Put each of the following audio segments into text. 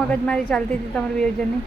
મગજમારી ચાલતી હતી તમારી વિયોજનની?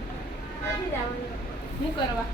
હું કરવા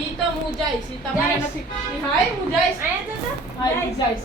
ઈ તો હું જઈશ તમારે નથી હાય હું જઈશ હાય જઈશ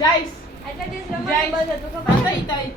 જઈશ આટલા દિવસ રમવાનું બંધ હતું ખબર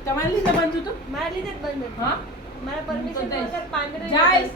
તમારે લીધે બંધ હતું મારા લીધે જ બંધ હતું. હા મારા પરમિશન વગર પાંદડું જઈશ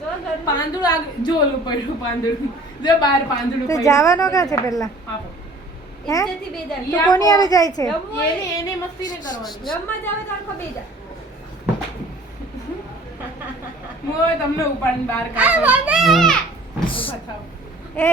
પાંદડું જો ઓલું પડ્યું પાંદડું જે બહાર પાંદડું તો પડ્યું જવાનો ક્યાં છે પહેલા? આપો હે? ઇજ્જતથી બેજા. તું કોની હારે જાય છે? એને મસ્તી ને કરવાની રમવા જાવ તો આખો બેજા. હું તમને ઉપાડીને બહાર કાઢો ઊભા થાઓ એ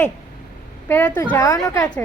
પહેલા તું જવાનો ક્યાં છે?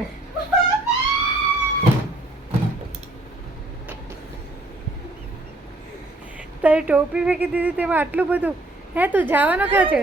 તારી ટોપી ફેંકી દીધી તેમાં આટલું બધું? હે તું જવાનો ક્યાં છે?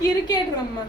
ક્રિકેટ રમવા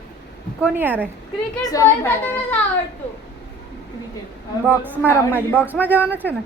કોની હારે? ક્રિકેટ સોની બોલતા તો ભાઈ. નથી આવડતું. ક્રિકેટ બોક્સમાં રમવા જ. બોક્સમાં જવાનું છે ને?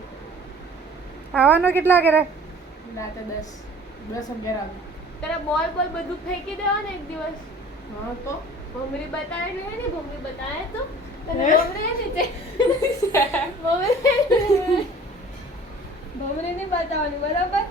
આવવાનો કેટલા વાગે રહે? રાતે 10 11 વાગે તારા બોલ બોલ બધું ફેંકી દેવાનું એક દિવસ. હા તો ભમરી બતાવે ને ભમરી બતાવે તો તને હે? ભમરી નીચે ભમરી નહીં બતાવવાની બરાબર.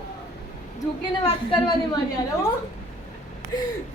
ઝૂકીને વાત કરવાની મારી હારે હો.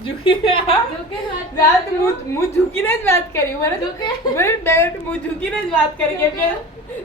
ઝૂકીને ઝૂકીને વાત રાત કરવાની. હું ઝૂકીને જ વાત કરી બરાબર હું ઝૂકીને જ વાત કરી કેમ કે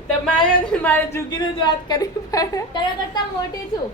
તમારે મારે ઝૂકીને જ વાત કરવી પડે તારા કરતા મોટી છું.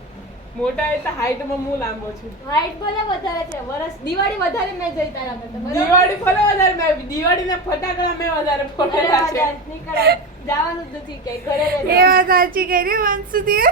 મોટા એટલે હાઈટમાં હું લાંબો છું હાઈટ ભલે વધારે છે વરસ દિવાળી વધારે મેં જોઈ તારા કરતા બરાબર. દિવાળી ભલે વધારે મેં દિવાળીના ફટાકડા મેં વધારે ફોડેલા છે નીકળ જવાનું જ નથી કે ઘરે એ રહેજે. વાત સાચી કરી વંશુધી.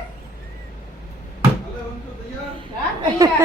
હા તૈયાર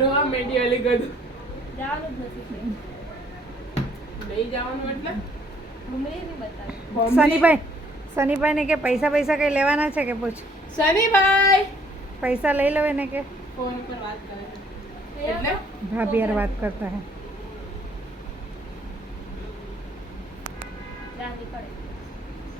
રોવા મેડી ઓલી ગધું જવાનું જ નથી. લઈ જવાનું એટલે ભમરી નહીં બતાવે. સનીભાઈ ને કે પૈસા કઈ લેવાના છે કે પૂછ? સનીભાઈ પૈસા લઈ લો એને કે ફોન પર વાત કરે છે એટલે ભાભી યાર વાત કરતા હે. જા નીકળ.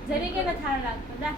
જરી કે થાળ રાખતો જા.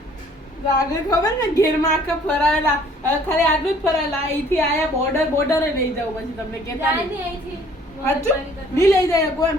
આગળ ખબર ને ઘેરમાં આખા ફરાયેલા હવે ખાલી આટલું જ ફરાયેલા અહીંથી આયા બોર્ડરે લઈ જાવ પછી તમને કેતા જા નહીં. ની અહીંથી. હાચું? નહીં લઈ જાય કોણ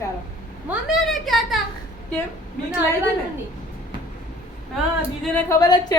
ચાલો મમ્મી ને કહેતા કેમ બીક મને લાગી અડવાનું ને નહીં. હા દીદીને ખબર જ છે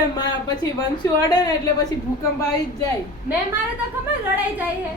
પછી વંશુ અડે ને એટલે પછી ભૂકંપ આવી જ જાય મેં મારે તો ખબર લડાઈ જાય છે.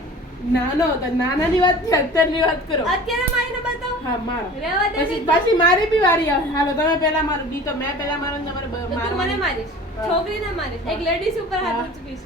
નાનો હતો નાનાની વાત છે અત્યારની વાત કરો અત્યારે મારીને બતાવ. હા મારો રહેવા દે પછી નહીં. પાછી મારી બી વારી આવે હાલો તમે પહેલા મારો દી તો મેં પહેલા મારો ને તમારે તો તું મને મારવાની. મારીશ. હા. છોકરીને મારીશ. એક લેડીઝ ઉપર હાથ હા. ઉચકીશ.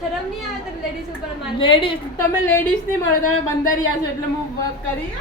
શરમ નહીં આવે તો લેડીઝ ઉપર મારીશ. લેડીઝ તમે લેડીઝ નહીં મળો તમે બંદરિયા છો એટલે હું વર્ક કરી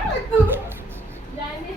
જાય નહીં.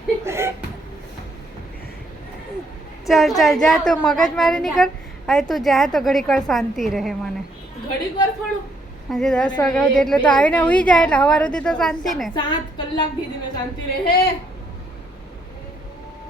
ચાલ જા તું મગજમારી નહીં કર. હવે તું જાય તો ઘડીક વાર શાંતિ રહે મને. ઘડીક વાર થોડું આજે 10 વાગ્યા સુધી એટલે તો આવીને હુઈ જાય એટલે સવાર સુધી તો શાંતિ ને. 7 કલાક દીદીને શાંતિ રહે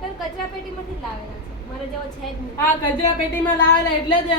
તને કચરા પેટીમાંથી જ લાવેલા છે. મારે જેવો છે જ નહીં. આ કચરા પેટીમાં લાવેલા એટલે જ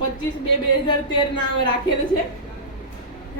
25/2/2013 નામ રાખેલું છે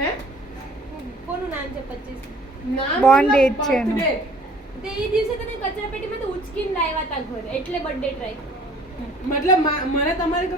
હે કોનું નામ છે 25? નામ Born મતલબ date છે એનું. birthday. તે એ દિવસે તને કચરા પેટીમાંથી ઉચકીને લાવ્યા હતા ઘરે એટલે બર્થડે ટ્રાય. મતલબ મને તમારી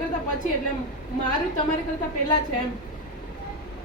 કરતા પછી એટલે મારું તમારી કરતા પહેલા છે એમ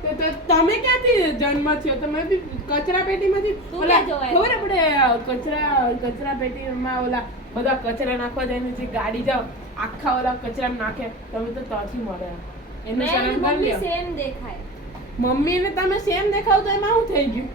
તો તમે ક્યાંથી જન્મ થયો તમે બી કચરા પેટીમાંથી તું ઓલા ક્યાં જોવાય? ખબર આપણે કચરા પેટીમાં ઓલા બધા કચરા નાખવા જાય ને જે ગાડી જાવ આખા ઓલા કચરા નાખે તમે તો ત્યાંથી મળે એને મેં શરમ અને કરી મમ્મી લ્યો. સેમ દેખાય. મમ્મીને તમે સેમ દેખાવ તો એમાં શું થઈ ગયું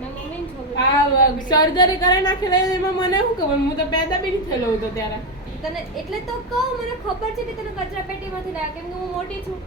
મેં મમ્મીને છોકરી. આ સર્જરી કરાવી નાખેલા એમાં મને શું ખબર હું તો પેદા બી નહીં થયેલો હતો ત્યારે તને એટલે તો કહું મને ખબર છે કે તને કચરા પેટીમાંથી લાવ્યા કેમ કે હું મોટી છું.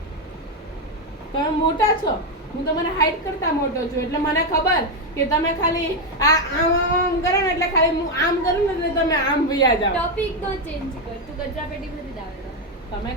તમે મોટા છો હું તમારે હાઈટ કરતા મોટો છું એટલે મને ખબર કે તમે ખાલી આ આમ કરો ને એટલે ખાલી હું આમ કરું ને એટલે તમે આમ વયા જાઓ ટોપિક નો ચેન્જ કર. તું કચરા પેટીમાંથી જ આવેલો. તમે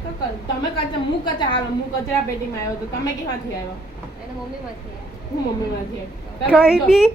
કચરા પેટીમાં આવ્યો તો તમે ક્યાંથી આવ્યો એને મમ્મીમાંથી આવ્યા. હું મમ્મીમાંથી આવ્યો કઈ બી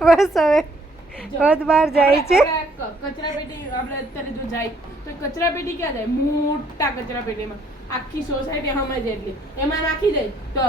બસ હવે રોજ બહાર જાય છે. કચરા પેટી આપણે અત્યારે જો જાય તો કચરા પેટી ક્યાં જાય મોટા કચરા પેટીમાં આખી સોસાયટી હમે જેટલી એમાં નાખી જાય તો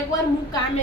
એકવાર હું કામે